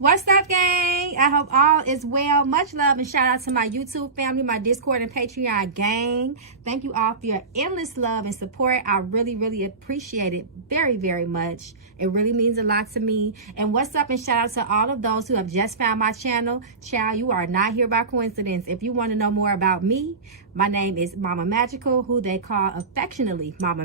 What's up, gang? I hope all is well. Much love and shout out to my YouTube family, my Discord and Patreon gang. Thank you all for your endless love and support. I really, really appreciate it very, very much. It really means a lot to me. And what's up and shout out to all of those who have just found my channel. Child, you are not here by coincidence. If you want to know more about me, my name is Mama Magical, who they call affectionately Mama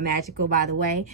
Magical, by the way.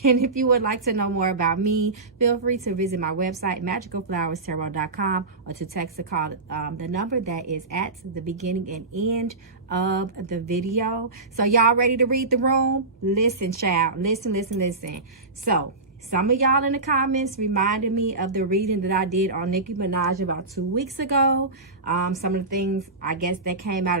And if you would like to know more about me, feel free to visit my website, magicalflowerstarot.com, or to text or call the number that is at the beginning and end of the video. So y'all ready to read the room? Listen, child. Listen, listen, listen. So some of y'all in the comments reminded me of the reading that I did on Nicki Minaj about 2 weeks ago. Some of the things, I guess, that came out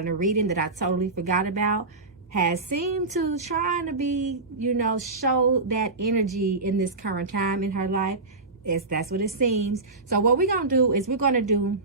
in the reading that I totally forgot about has seemed to trying to be, you know, show that energy in this current time in her life. That's what it seems. So what we're going to do is we're going to do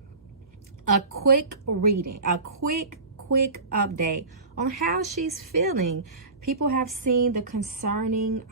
a quick reading, a quick update on how she's feeling. People have seen the concerning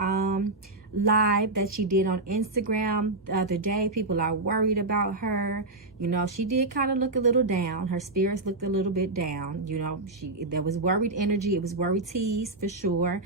live that she did on Instagram the other day. People are worried about her. You know, she did kind of look a little down. Her spirits looked a little bit down. You know, there was worried energy. It was worried tease for sure.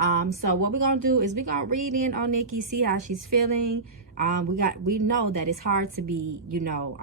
So what we're gonna do is we're gonna read in on Nicki, see how she's feeling. We know that it's hard to be, you know,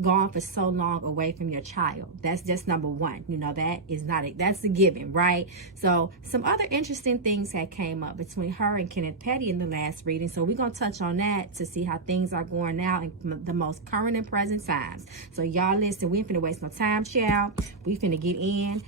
gone for so long away from your child. That's just number one. You know, that is not it. That's a given, right? So some other interesting things had came up between her and Kenneth Petty in the last reading. So we're gonna touch on that to see how things are going now in the most current and present times. So y'all listen, we ain't finna waste no time, child. We finna get in.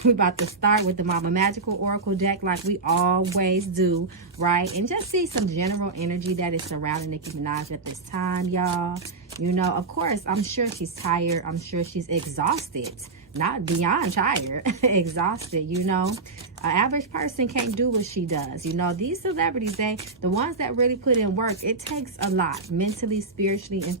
We about to start with the Mama Magical Oracle deck like we always do, right? And just see some general energy that is surrounding Nicki Minaj at this time, y'all. You know, of course, I'm sure she's tired. I'm sure she's exhausted. Not beyond tired, exhausted, you know. An average person can't do what she does. You know, these celebrities, the ones that really put in work, it takes a lot, mentally, spiritually, and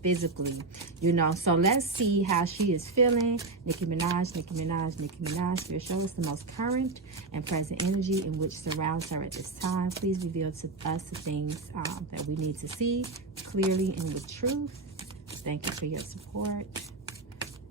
physically, you know. So let's see how she is feeling. Nicki Minaj, Nicki Minaj, Nicki Minaj. Spirit, show us the most current and present energy in which surrounds her at this time. Please reveal to us the things that we need to see clearly and with truth. Thank you for your support,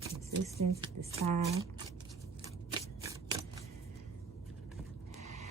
assistance at this time.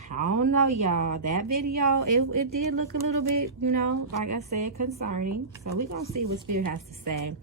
I don't know, y'all. That video, it did look a little bit, you know, like I said, concerning. So we're going to see what Spirit has to say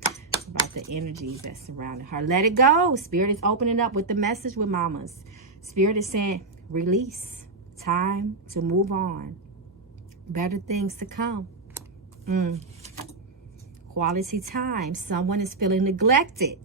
about the energies that surrounded her. Let it go. Spirit is opening up with the message with mamas. Spirit is saying, release. Time to move on. Better things to come. Quality time. Someone is feeling neglected.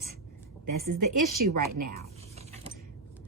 This is the issue right now.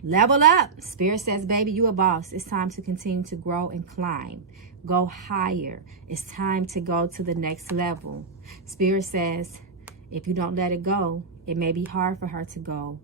Level up. Spirit says, baby, you a boss. It's time to continue to grow and climb. Go higher. It's time to go to the next level. Spirit says, if you don't let it go, it may be hard for her to go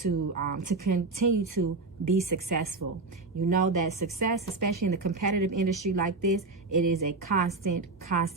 to continue to be successful. You know that success, especially in the competitive industry like this, it is a constant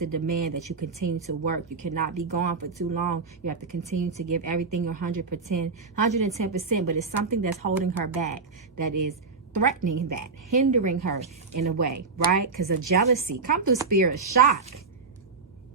demand that you continue to work. You cannot be gone for too long. You have to continue to give everything your 110%, but it's something that's holding her back, that is threatening that, hindering her in a way, right? Because of jealousy. Come through, Spirit. Shock.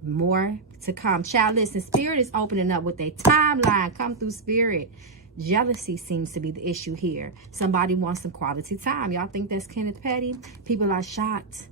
More to come. Child, listen, Spirit is opening up with a timeline. Come through, Spirit. Jealousy seems to be the issue here. Somebody wants some quality time. Y'all think that's Kenneth Petty? People are shocked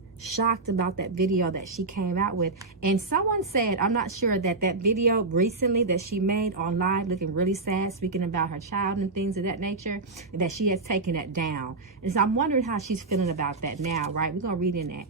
about that video that she came out with. And someone said, I'm not sure, that video recently that she made online looking really sad, speaking about her child and things of that nature, that she has taken that down. And so I'm wondering how she's feeling about that now, right? We're going to read in that.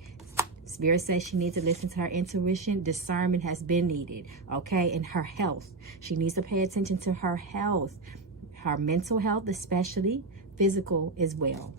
Spirit says she needs to listen to her intuition. Discernment has been needed, okay? And her health. She needs to pay attention to her health. Her mental health, especially physical as well.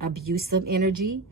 Abusive energy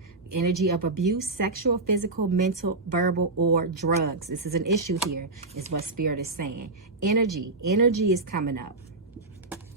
of abuse, sexual, physical, mental, verbal, or drugs. This is an issue here, is what Spirit is saying. Energy is coming up.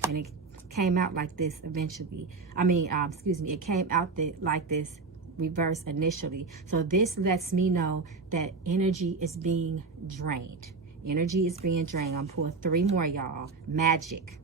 And it came out like this eventually. It came out like this reverse initially. So this lets me know that energy is being drained. Energy is being drained. I'm pulling 3 more, y'all. Magic.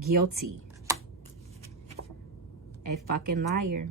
Guilty. A fucking liar.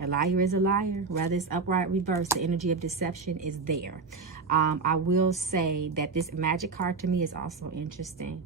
A liar is a liar. Whether it's upright, reverse, the energy of deception is there. I will say that this magic card to me is also interesting.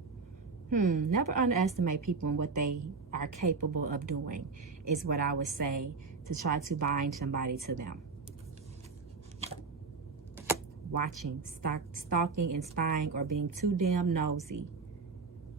Never underestimate people and what they are capable of doing is what I would say, to try to bind somebody to them. Watching, stalking, and spying, or being too damn nosy.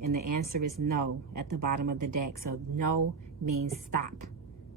And the answer is no at the bottom of the deck. So no means stop.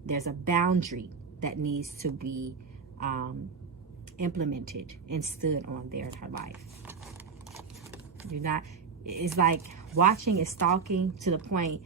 There's a boundary that needs to be implemented and stood on there in her life. You're not, it's like watching and stalking to the point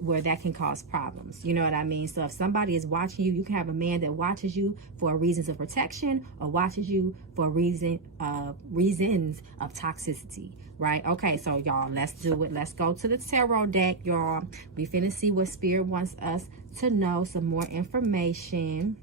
where that can cause problems. You know what I mean? So if somebody is watching you, you can have a man that watches you for reasons of protection, or watches you for reasons of toxicity, right? Okay, so y'all, let's do it. Let's go to the tarot deck, y'all. We finna see what Spirit wants us to know, some more information.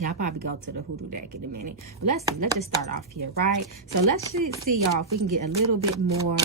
Yeah, I'll probably go to the hoodoo deck in a minute. But let's see. Let's just start off here, right? So let's see, y'all, if we can get a little bit more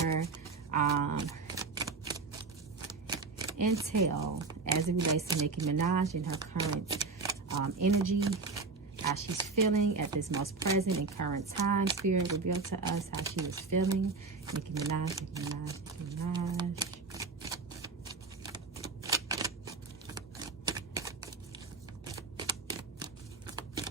intel as it relates to Nicki Minaj and her current energy, how she's feeling at this most present and current time. Spirit, reveal to us how she is feeling. Nicki Minaj, Nicki Minaj, Nicki Minaj.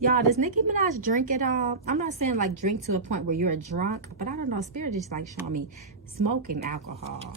Y'all, does Nicki Minaj drink at all? I'm not saying like drink to a point where you're a drunk, but I don't know. Spirit just like showing me smoking alcohol.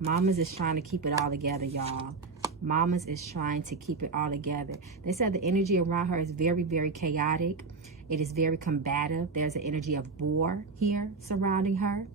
Mamas is trying to keep it all together, y'all. Mamas is trying to keep it all together. They said the energy around her is very, very chaotic. It is very combative. There's an energy of war here surrounding her.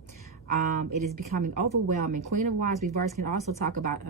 It is becoming overwhelming. Queen of Wands reverse can also talk about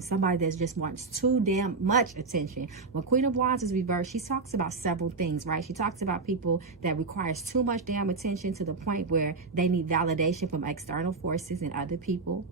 somebody that just wants too damn much attention. When Queen of Wands is reversed, she talks about several things, right? She talks about people that requires too much damn attention to the point where they need validation from external forces and other people,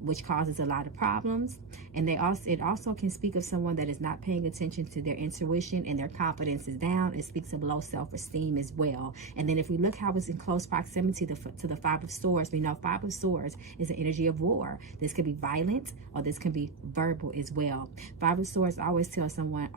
which causes a lot of problems. And it also can speak of someone that is not paying attention to their intuition, and their confidence is down. It speaks of low self-esteem as well. And then if we look how it's in close proximity to the Five of Swords, we know Five of Swords is an energy of war. This could be violent, or this can be verbal as well. Five of Swords always tells someone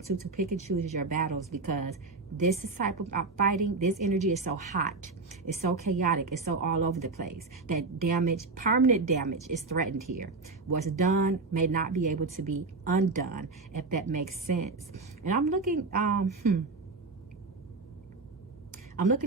too, to pick and choose your battles, because this type of fighting, this energy is so hot, it's so chaotic, it's so all over the place that damage, permanent damage, is threatened here. What's done may not be able to be undone, if that makes sense. And I'm looking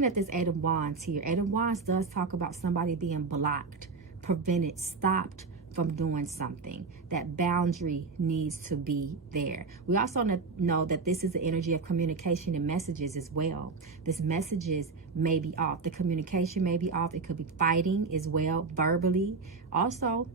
at this Eight of Wands here. Eight of Wands does talk about somebody being blocked, prevented, stopped from doing something. That boundary needs to be there. We also know that this is the energy of communication and messages as well. This messages may be off. The communication may be off. It could be fighting as well, verbally. Also,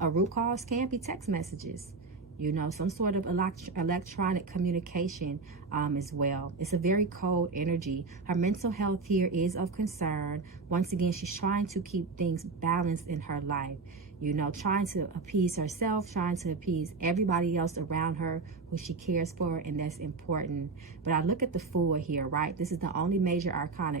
a root cause can be text messages. You know, some sort of electronic communication as well. It's a very cold energy. Her mental health here is of concern. Once again, she's trying to keep things balanced in her life. You know, trying to appease herself, trying to appease everybody else around her who she cares for, and that's important. But I look at the Fool here, right? This is the only major arcana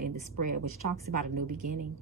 in the spread, which talks about a new beginning,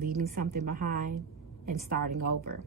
leaving something behind and starting over.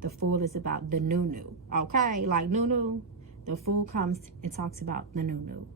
The Fool is about the new, okay? Like new. The Fool comes and talks about the new.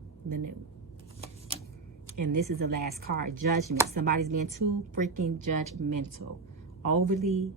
And this is the last card, Judgment. Somebody's being too freaking judgmental, overly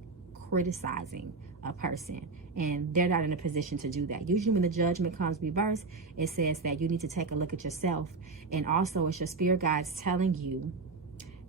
criticizing a person, and they're not in a position to do that. Usually when the Judgment comes reversed, it says that you need to take a look at yourself, and also it's your spirit guides telling you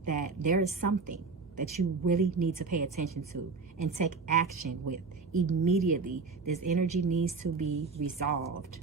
that there is something that you really need to pay attention to and take action with immediately. This energy needs to be resolved,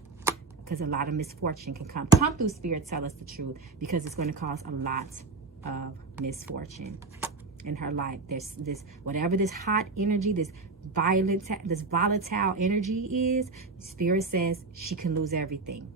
because a lot of misfortune can come through. Spirit, tell us the truth, because it's going to cause a lot of misfortune in her life. There's this, whatever this hot energy, this volatile energy is, Spirit says she can lose everything,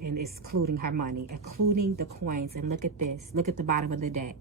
and it's including her money, including the coins. And look at this, look at the bottom of the deck,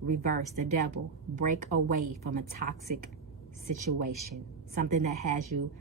reverse, the Devil. Break away from a toxic situation, something that has you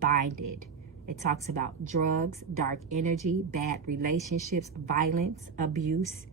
binded. It talks about drugs, dark energy, bad relationships, violence, abuse,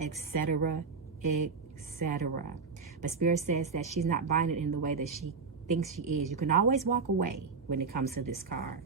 etc., etc. But Spirit says that she's not buying it in the way that she thinks she is. You can always walk away when it comes to this card.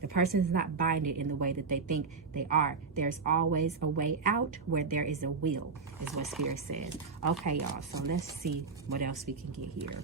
The person is not buying it in the way that they think they are. There's always a way out where there is a will, is what Spirit says. Okay, y'all, so let's see what else we can get here.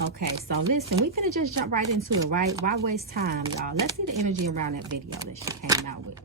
Okay, so listen, we finna just jump right into it, right? Why waste time, y'all? Let's see the energy around that video that she came out with.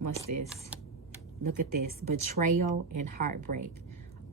What's this? Look at this. Betrayal and heartbreak.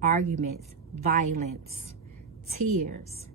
Arguments, violence, tears.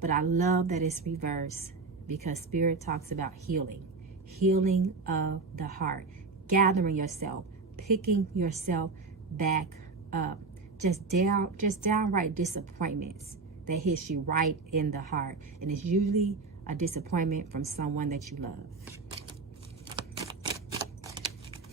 But I love that it's reversed, because Spirit talks about healing. Healing of the heart. Gathering yourself. Picking yourself back up. Just downright disappointments that hits you right in the heart. And it's usually a disappointment from someone that you love.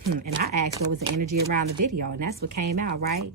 And I asked what was the energy around the video, and that's what came out, right?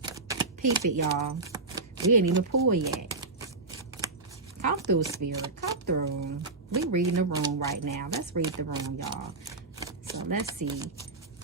Peep it, y'all. We ain't even pull yet. Come through, Spirit. Come through. We reading the room right now. Let's read the room, y'all. So let's see.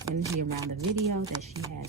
Energy around the video that she has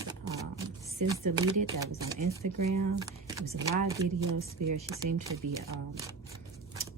since deleted. That was on Instagram. It was a live video. Spirit, she seemed to be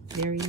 very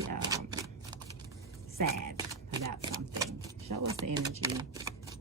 sad about something. Show us the energy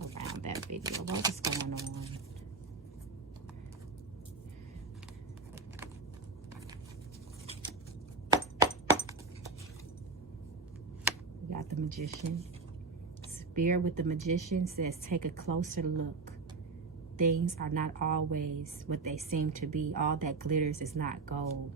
around that video. What was going on? We got the Magician. Spirit with the Magician says, take a closer look. Things are not always what they seem to be. All that glitters is not gold.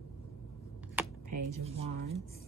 Page of Wands.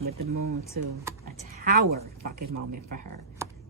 With the Moon too. A tower fucking moment for her.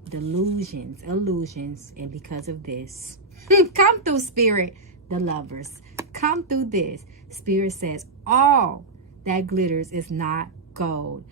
Delusions, illusions, and because of this, come through, Spirit. The Lovers, come through this. Spirit says all that glitters is not gold.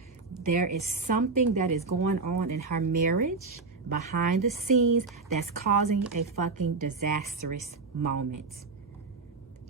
There is something that is going on in her marriage behind the scenes that's causing a fucking disastrous moment.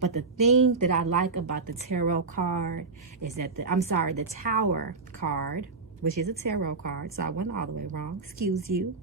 But the thing that I like about the tarot card is that the Tower card, which is a tarot card, so I went all the way wrong, excuse you.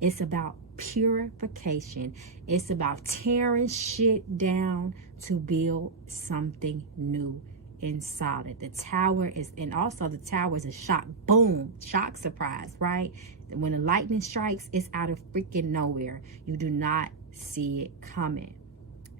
It's about purification. It's about tearing shit down to build something new and solid. The Tower is, and also the Tower is a shock, boom, shock surprise, right? When the lightning strikes, it's out of freaking nowhere. You do not see it coming.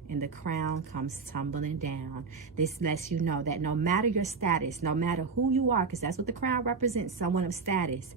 And the Crown comes tumbling down. This lets you know that no matter your status, no matter who you are, because that's what the Crown represents, someone of status,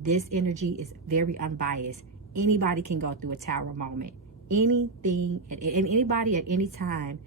this energy is very unbiased. Anybody can go through a Tower moment. Anything, and anybody at any time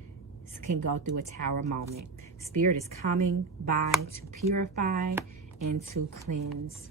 can go through a Tower moment. Spirit is coming by to purify and to cleanse.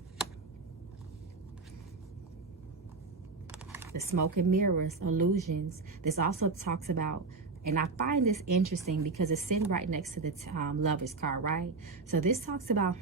The Smoke and Mirrors, illusions. This also talks about, and I find this interesting because it's sitting right next to the Lovers card, right? So this talks about,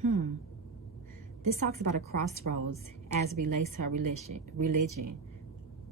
this talks about a crossroads as it relates to her religion.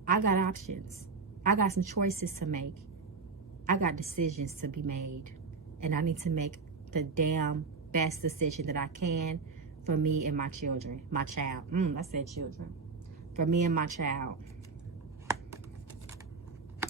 I got options. I got some choices to make. I got decisions to be made. And I need to make the damn best decision that I can for me and my children. My child. I said children. For me and my child.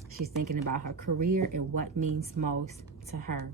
She's thinking about her career and what means most to her.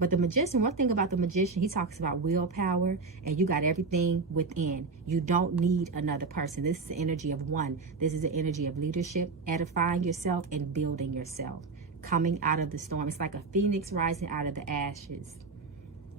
But the Magician, one thing about the Magician, he talks about willpower, and you got everything within. You don't need another person. This is the energy of one. This is the energy of leadership, edifying yourself and building yourself. Coming out of the storm. It's like a phoenix rising out of the ashes.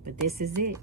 But this is it.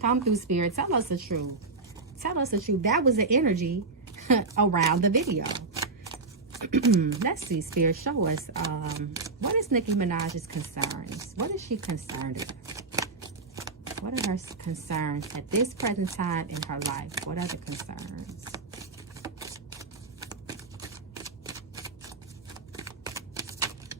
Come through, Spirit. Tell us the truth. Tell us the truth. That was the energy around the video. Let's see, Spirit, show us what is Nicki Minaj's concerns? What is she concerned with? What are her concerns at this present time in her life? What are the concerns?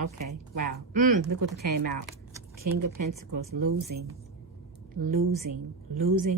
Okay, wow. Look what came out. King of Pentacles, losing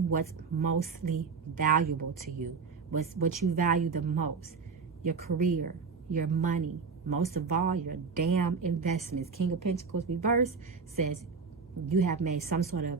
what's mostly valuable to you, what you value the most. Your career, your money, most of all, your damn investments. King of Pentacles reverse says you have made some sort of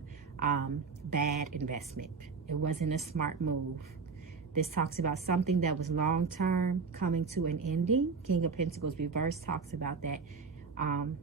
bad investment. It wasn't a smart move. This talks about something that was long-term coming to an ending. King of Pentacles reverse talks about that.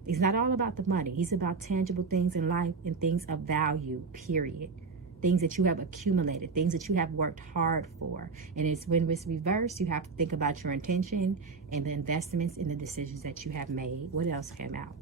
It's not all about the money. He's about tangible things in life and things of value, period. Things that you have accumulated, things that you have worked hard for. And it's when it's reversed, you have to think about your intention and the investments and the decisions that you have made. What else came out?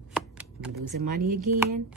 You're losing money again.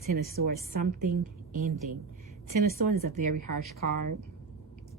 Ten of Swords, something ending. Ten of Swords is a very harsh card.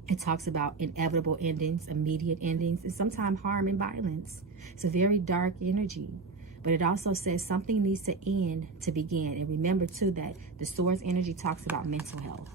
It talks about inevitable endings, immediate endings, and sometimes harm and violence. It's a very dark energy. But it also says something needs to end to begin. And remember, too, that the Swords energy talks about mental health.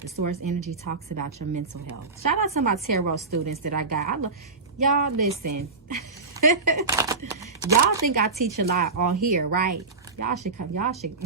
The Swords energy talks about your mental health. Shout out to my tarot students that I got. Y'all, listen. Y'all think I teach a lot on here, right? Y'all should come. Y'all should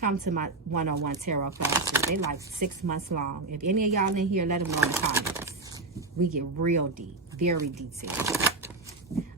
come to my one-on-one tarot classes. They like 6 months long. If any of y'all in here, let them know in the comments. We get real deep, very detailed.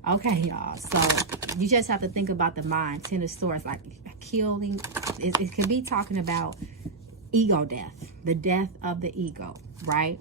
Okay, y'all. So you just have to think about the mind. Ten of Swords, like killing. It could be talking about ego death, the death of the ego, right?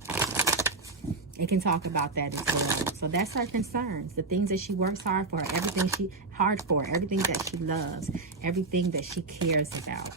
It can talk about that as well. So that's her concerns, the things that she works hard for, everything everything that she loves, everything that she cares about.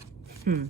I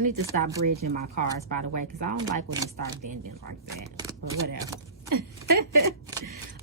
need to stop bridging my cards, by the way, because I don't like when you start bending like that. But whatever.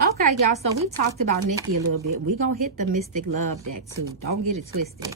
Okay, y'all. So we talked about Nicki a little bit. We're going to hit the Mystic Love deck, too. Don't get it twisted.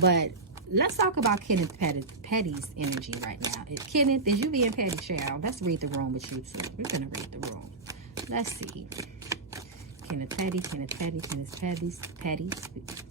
But let's talk about Kenneth Petty's energy right now. Kenneth, is you being petty, child? Let's read the room with you, too. We're going to read the room. Let's see. Kenneth Petty.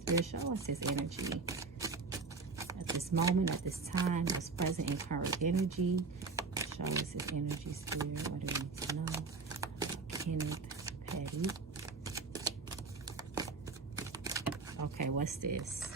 Spirit, show us his energy. At this moment, at this time, this present and current energy. Show us his energy, Spirit. What do we need to know? Kenneth Petty. Okay, what's this?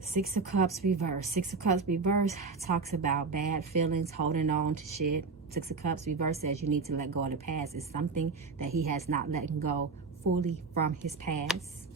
Six of Cups reverse. Six of Cups reverse talks about bad feelings, holding on to shit. Six of Cups reverse says you need to let go of the past. It's something that he has not let go fully from his past,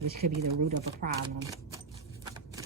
which could be the root of a problem,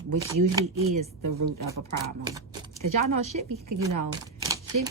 which usually is the root of a problem. Because y'all know shit be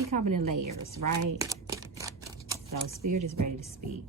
coming in layers, right? So Spirit is ready to speak.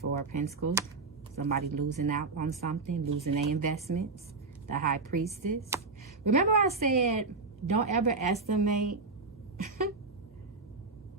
Four of Pentacles. Somebody losing out on something, losing their investments. The High Priestess. Remember I said, don't ever estimate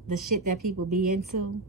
the shit that people be into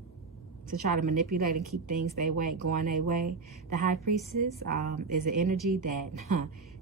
to try to manipulate and keep things their way, going their way. The High Priestess is an energy that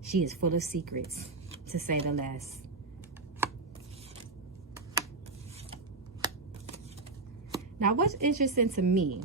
she is full of secrets, to say the least. Now, what's interesting to me,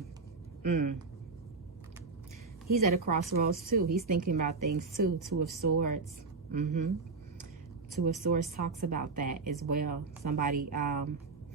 he's at a crossroads too. He's thinking about things too. Two of Swords. Two of Swords talks about that as well. Somebody,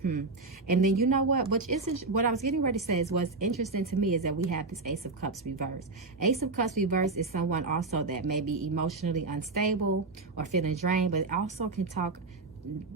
and then you know what? What I was getting ready to say is what's interesting to me is that we have this Ace of Cups reverse. Ace of Cups reverse is someone also that may be emotionally unstable or feeling drained, but it also can talk,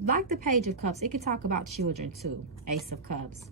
like the Page of Cups, it can talk about children too. Ace of Cups.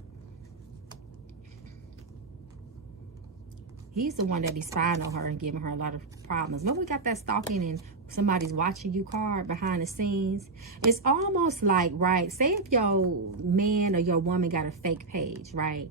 He's the one that be spying on her and giving her a lot of problems. When we got that stalking and somebody's watching you card behind the scenes, it's almost like, right, say if your man or your woman got a fake page, right,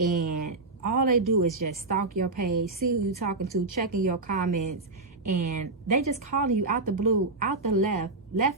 and all they do is just stalk your page, see who you talking to, checking your comments, and they just calling you out the blue, out the left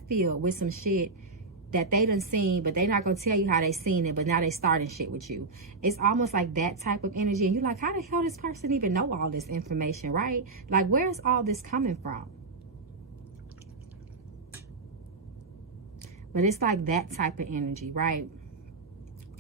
field with some shit that they done seen, but they not gonna tell you how they seen it, but now they starting shit with you. It's almost like that type of energy, and you're like, how the hell this person even know all this information, right? Like, where's all this coming from? But it's like that type of energy, right?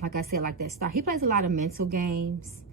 Like I said, like that star. He plays a lot of mental games.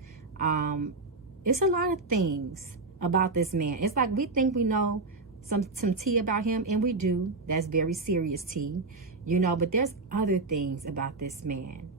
It's a lot of things about this man. It's like we think we know some tea about him, and we do. That's very serious tea. You know, but there's other things about this man.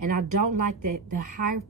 And I don't like that the high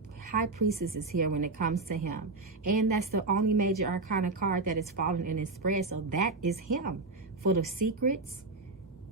priestess is here when it comes to him. And that's the only major arcana card that is falling in his spread. So that is him, full of secrets.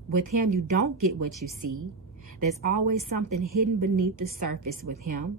With him, you don't get what you see. There's always something hidden beneath the surface with him.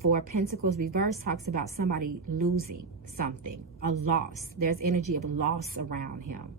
Four of Pentacles reverse talks about somebody losing something, a loss. There's energy of loss around him.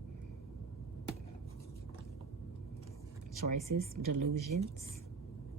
Choices, delusions,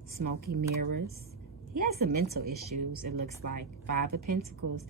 smoky mirrors. He has some mental issues, it looks like. Five of Pentacles,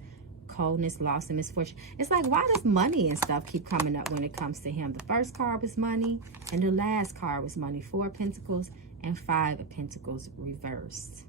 coldness, loss, and misfortune. It's like, why does money and stuff keep coming up when it comes to him? The first card was money, and the last card was money. Four of Pentacles and Five of Pentacles reversed.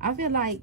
I feel like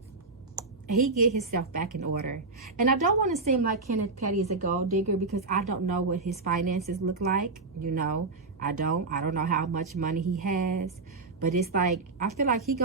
he get himself back in order. And I don't want to seem like Kenneth Petty is a gold digger, because I don't know what his finances look like. You know, I don't know how much money he has. But it's like, I feel like he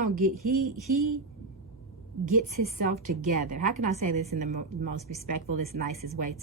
gets himself together. How can I say this in the most respectful, nicest way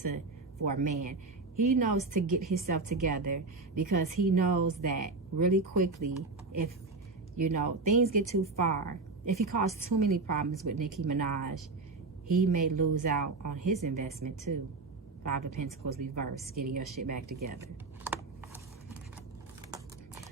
for a man? He knows to get himself together, because he knows that really quickly, if, you know, things get too far, if he caused too many problems with Nicki Minaj, he may lose out on his investment too. Five of Pentacles reverse, getting your shit back together.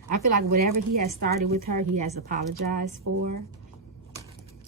I feel like whatever he has started with her, he has apologized for.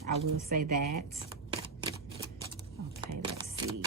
I will say that. Okay, let's see.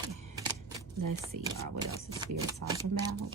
Let's see, y'all. What else is Spirit talking about?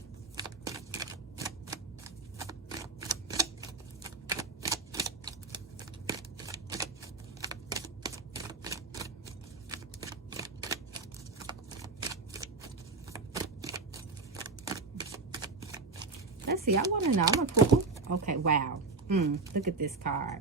Let's see. I want to know. I'm going to pull. Okay, wow. Look at this card.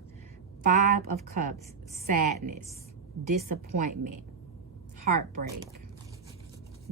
Five of Cups, sadness, disappointment, heartbreak,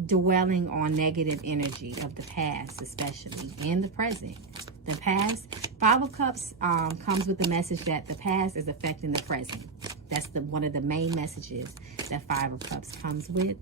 dwelling on negative energy of the past, especially, and the present. The past, Five of Cups comes with the message that the past is affecting the present. That's one of the main messages that Five of Cups comes with.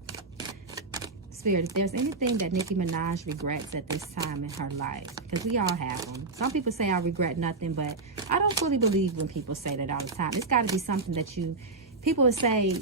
Spirit, if there's anything that Nicki Minaj regrets at this time in her life, because we all have them. Some people say I regret nothing, but I don't fully believe when people say that all the time. It's got to be something that people would say,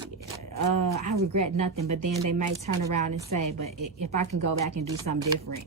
I regret nothing, but then they might turn around and say, but if I can go back and do something different,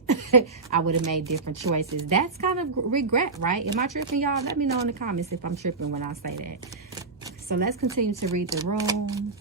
I would have made different choices. That's kind of regret, right? Am I tripping, y'all? Let me know in the comments if I'm tripping when I say that. So let's continue to read the room.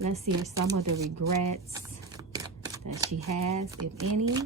Let's see some of the regrets that she has, if any.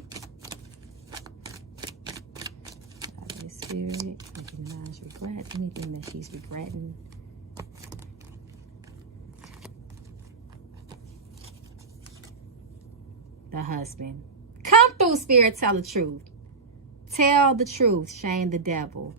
Spirit, Nicki Minaj regrets, anything that she's regretting. The husband. Come through, Spirit, tell the truth. Tell the truth, shame the devil.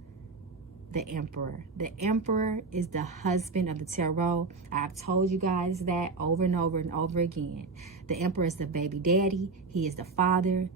The Emperor. The Emperor is the husband of the tarot. I've told you guys that over and over and over again. The Emperor is the baby daddy. He is the father.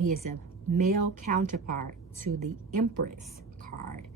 He is a male counterpart to the Empress card,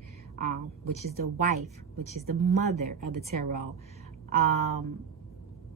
which is the wife, which is the mother of the tarot.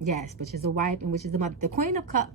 Yes, which is the wife and which is the mother. The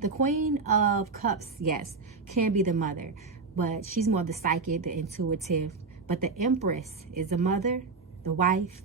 Queen of Cups, yes, can be the mother, but she's more the psychic, the intuitive. But the Empress is the mother, the wife.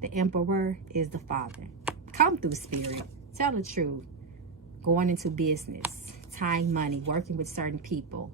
The Emperor is the father. Come through, Spirit. Tell the truth. Going into business, tying money, working with certain people.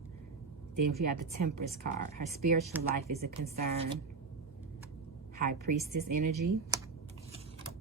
Then if you have the Temperance card, her spiritual life is a concern. High Priestess energy.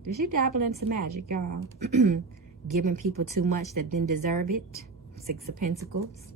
Did she dabble into magic, y'all? Giving people too much that didn't deserve it. Six of Pentacles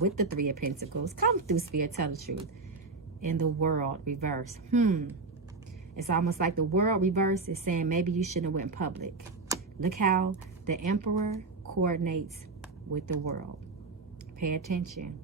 with the Three of Pentacles. Come through, Spirit. Tell the truth. In the World reverse. It's almost like the World reverse is saying maybe you shouldn't have went public. Look how the Emperor coordinates with the World. Pay attention.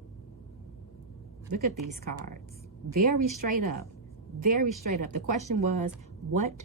Look at these cards. Very straight up. Very straight up. The question was, what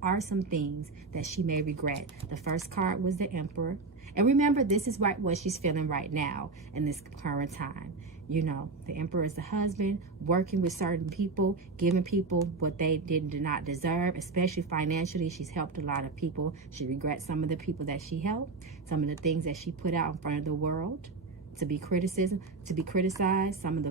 are some things that she may regret? The first card was the Emperor. And remember, this is what she's feeling right now in this current time. You know, the Emperor is the husband, working with certain people, giving people what they did not deserve, especially financially. She's helped a lot of people. She regrets some of the people that she helped, some of the things that she put out in front of the world to be criticized, some of the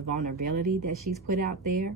vulnerability that she's put out there.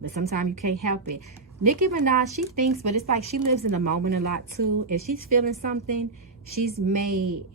but sometimes you can't help it. Nicki Minaj, she thinks, but it's like she lives in the moment a lot too. If she's feeling something, she's may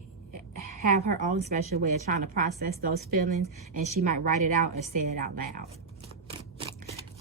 have her own special way of trying to process those feelings, and she might write it out or say it out loud.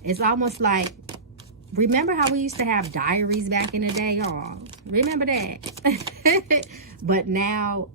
It's almost like, remember how we used to have diaries back in the day, y'all? Remember that? But now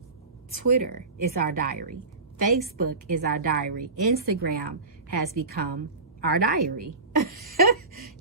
Twitter is our diary. Facebook is our diary. Instagram has become our diary.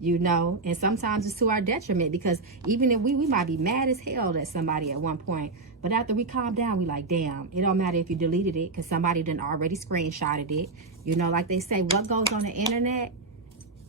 You know, and sometimes it's to our detriment, because even if we might be mad as hell at somebody at one point, but after we calm down, we like, damn, it don't matter if you deleted it, because somebody done already screenshotted it. You know, like they say, what goes on the internet,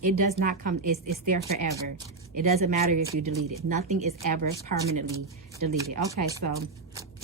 it does not come, it's there forever. It doesn't matter if you delete it. Nothing is ever permanently deleted. Okay, so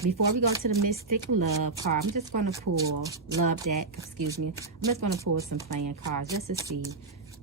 before we go to the Mystic Love card, I'm just going to pull Love deck, excuse me. I'm just going to pull some playing cards just to see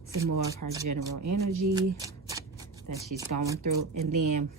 some more of her general energy that she's going through, and then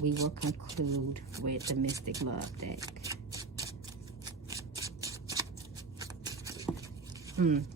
we will conclude with the Mystic Love deck.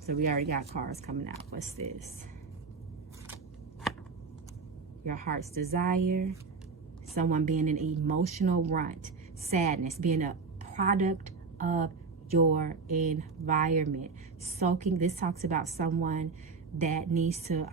So we already got cards coming out. What's this? Your heart's desire. Someone being an emotional runt. Sadness. Being a product of your environment. Soaking. This talks about someone that needs to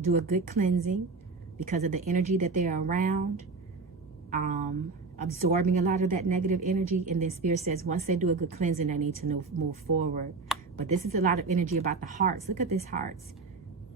do a good cleansing because of the energy that they're around. Absorbing a lot of that negative energy. And then Spirit says once they do a good cleansing, they need to move forward. But this is a lot of energy about the hearts. Look at this hearts.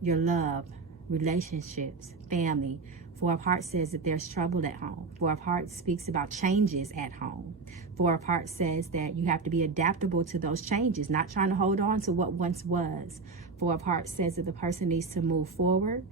Your love, relationships, family. Four of Hearts says that there's trouble at home. Four of Hearts speaks about changes at home. Four of Hearts says that you have to be adaptable to those changes, not trying to hold on to what once was. Four of Hearts says that the person needs to move forward.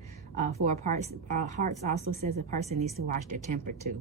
Four of Hearts also says the person needs to watch their temper too.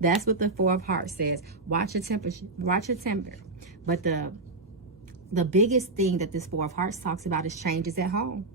That's what the Four of Hearts says. Watch your temper. Watch your temper. But the biggest thing that this Four of Hearts talks about is changes at home.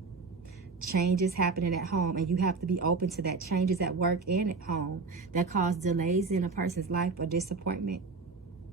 Changes happening at home, and you have to be open to that. Changes at work and at home that cause delays in a person's life or disappointment.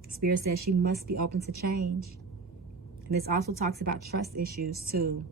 Spirit says she must be open to change. And this also talks about trust issues too.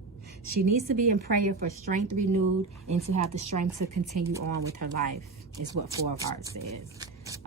She needs to be in prayer for strength renewed and to have the strength to continue on with her life, is what Four of Hearts says.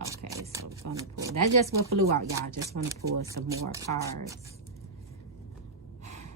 Okay, so I'm gonna pull. That's just what flew out, y'all. Just want to pull some more cards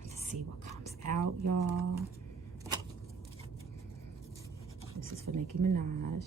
to see what comes out, y'all. This is for Nicki Minaj.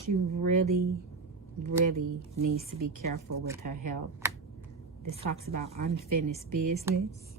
She really, really needs to be careful with her health. This talks about unfinished business.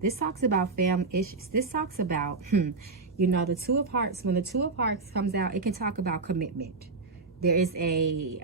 This talks about family issues. This talks about, you know, the Two of Hearts. When the Two of Hearts comes out, it can talk about commitment. There is a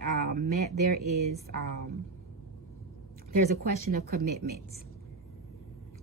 there's a question of commitment,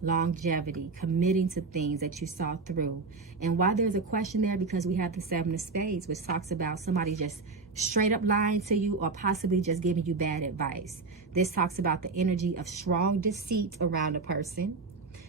longevity, committing to things that you saw through. And why there's a question there, because we have the Seven of Spades, which talks about somebody just straight up lying to you or possibly just giving you bad advice. This talks about the energy of strong deceit around a person.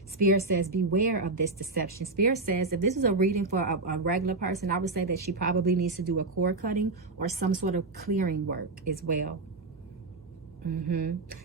Spirit says beware of this deception. Spirit says if this is a reading for a regular person, I would say that she probably needs to do a cord cutting or some sort of clearing work as well.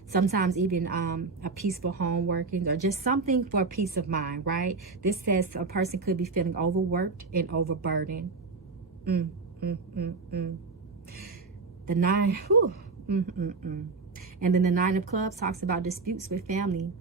Sometimes even a peaceful home working or just something for peace of mind, right? This says a person could be feeling overworked and overburdened. The nine, and then the Nine of Clubs talks about disputes with family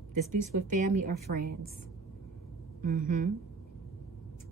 or friends.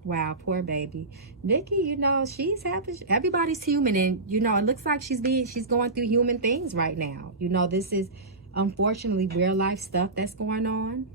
Wow, poor baby. Nicki, you know, she's happy. Everybody's human, and you know, it looks like she's going through human things right now. You know, this is unfortunately real life stuff that's going on.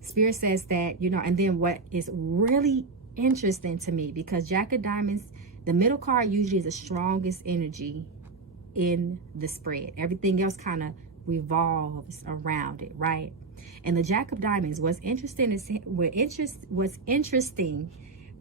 Spirit says that, you know, and then what is really interesting to me, because Jack of Diamonds, the middle card usually is the strongest energy in the spread. Everything else kind of revolves around it, right? And the Jack of Diamonds, what's interesting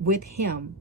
with him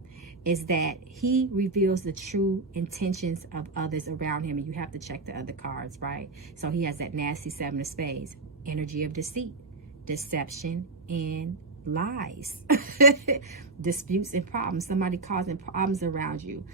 is that he reveals the true intentions of others around him, and you have to check the other cards, right? So he has that nasty Seven of Spades, energy of deceit, deception, and lies, disputes and problems, somebody causing problems around you,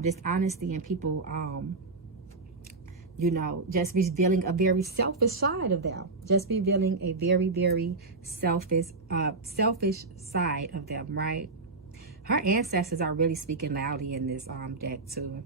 dishonesty, and people, you know, just revealing a very selfish side of them, just revealing a very, very selfish side of them, right? Her ancestors are really speaking loudly in this deck too.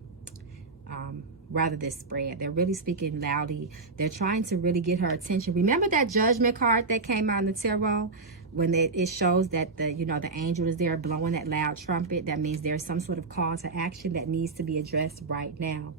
Rather this spread, they're really speaking loudly. They're trying to really get her attention. Remember that Judgment card that came out in the tarot, when it shows that the, you know, the angel is there blowing that loud trumpet? That means there's some sort of call to action that needs to be addressed right now.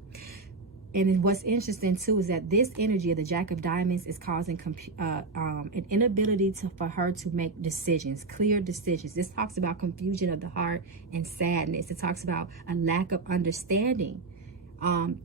And what's interesting too is that this energy of the Jack of Diamonds is causing an inability for her to make decisions, clear decisions. This talks about confusion of the heart and sadness. It talks about a lack of understanding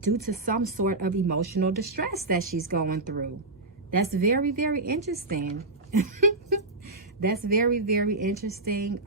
due to some sort of emotional distress that she's going through. That's very, very interesting. That's very, very interesting.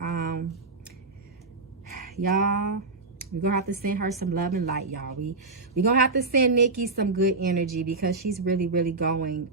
Y'all, we're gonna have to send her some love and light, y'all. We're gonna have to send Nicki some good energy, because she's really, really going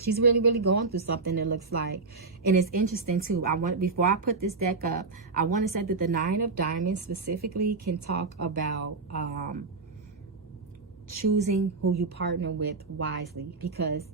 she's really, really going through something, it looks like. And it's interesting too. Before I put this deck up, I want to say that the Nine of Diamonds specifically can talk about choosing who you partner with wisely, because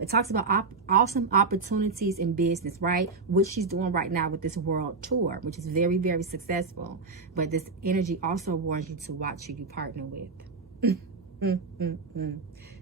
it talks about awesome opportunities in business, right? Which she's doing right now with this world tour, which is very, very successful. But this energy also warns you to watch who you partner with.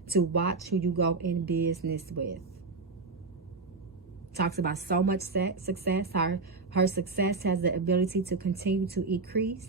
To watch who you go in business with. Talks about so much success. Her success has the ability to continue to increase.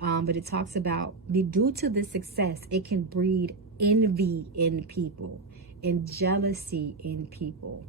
But it talks about, due to the success, it can breed envy in people and jealousy in people.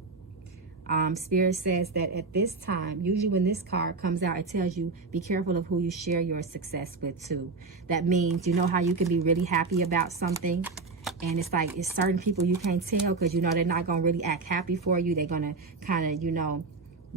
Spirit says that at this time, usually when this card comes out, it tells you be careful of who you share your success with too. That means, you know how you can be really happy about something, and it's like, it's certain people you can't tell, because you know they're not going to really act happy for you. They're going to kind of, you know,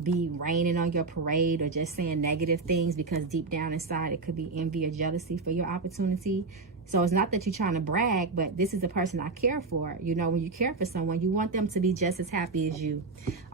be raining on your parade or just saying negative things, because deep down inside it could be envy or jealousy for your opportunity. So it's not that you're trying to brag, but this is the person I care for. You know, when you care for someone, you want them to be just as happy as you,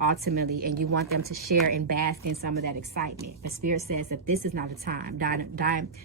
ultimately, and you want them to share and bask in some of that excitement. But Spirit says that this is not a time.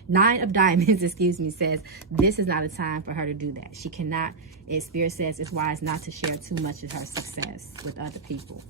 Nine of Diamonds, excuse me, says this is not a time for her to do that. She cannot. Spirit says it's wise not to share too much of her success with other people.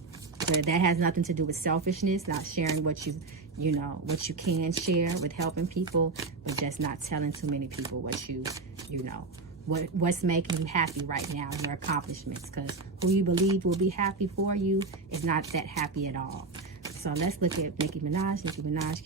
But that has nothing to do with selfishness, not sharing what you know, what you can share with helping people, but just not telling too many people what you know, what's making you happy right now, your accomplishments, because who you believe will be happy for you is not that happy at all. So let's look at Nicki Minaj,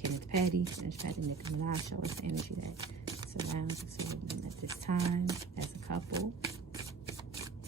Kenneth Petty, Nicki Minaj. Show us the energy that surrounds the two of them at this time as a couple.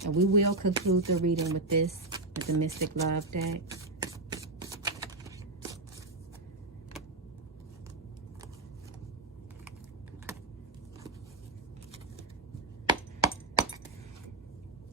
And we will conclude the reading with this, with the Mystic Love deck.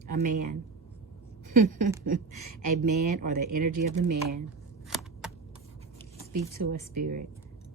A man. A man, or the energy of the man. Speak to a spirit.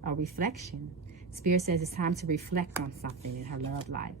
A reflection. Spirit says it's time to reflect on something in her love life.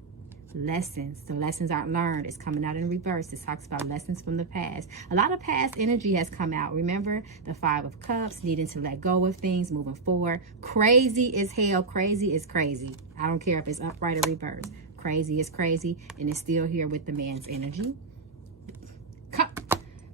Lessons. The lessons aren't learned. It's coming out in reverse. It talks about lessons from the past. A lot of past energy has come out. Remember the Five of Cups, needing to let go of things, moving forward. Crazy as hell. Crazy is crazy. I don't care if it's upright or reverse. Crazy is crazy, and it's still here with the man's energy.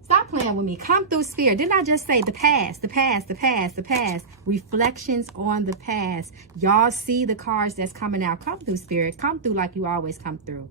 Stop playing with me. Come through, Spirit. Didn't I just say the past, the past, the past, the past? Reflections on the past. Y'all see the cards that's coming out. Come through, Spirit. Come through like you always come through.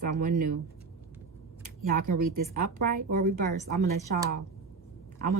Someone new. Y'all can read this upright or reverse. I'm gonna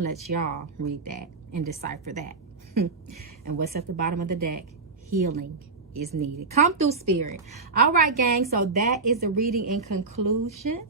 let y'all read that and decipher that. And what's at the bottom of the deck? Healing is needed. Come through, Spirit. All right, gang, so that is the reading in conclusion.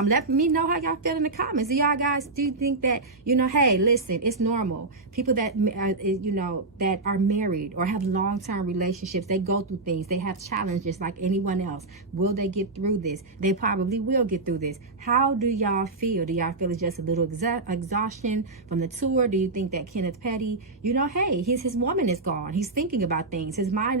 Let me know how y'all feel in the comments. Do y'all guys, do you think that, you know, hey, listen, it's normal. People that you know, that are married or have long-term relationships, they go through things, they have challenges like anyone else. Will they get through this? They probably will get through this. How do y'all feel? Do y'all feel it's just a little exhaustion from the tour? Do you think that Kenneth Petty, you know, hey, his woman is gone, he's thinking about things, his mind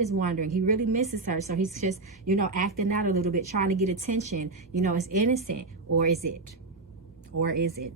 is wandering, he really misses her, so he's just, you know, acting out a little bit, trying to get attention, you know, it's innocent? Or is it? Or is it?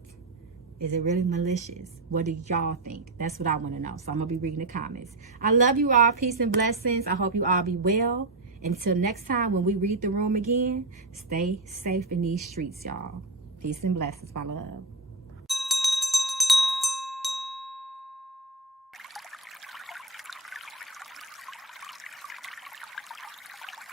Is it really malicious? What do y'all think? That's what I want to know. So I'm going to be reading the comments. I love you all. Peace and blessings. I hope you all be well. Until next time when we read the room again, stay safe in these streets, y'all. Peace and blessings, my love.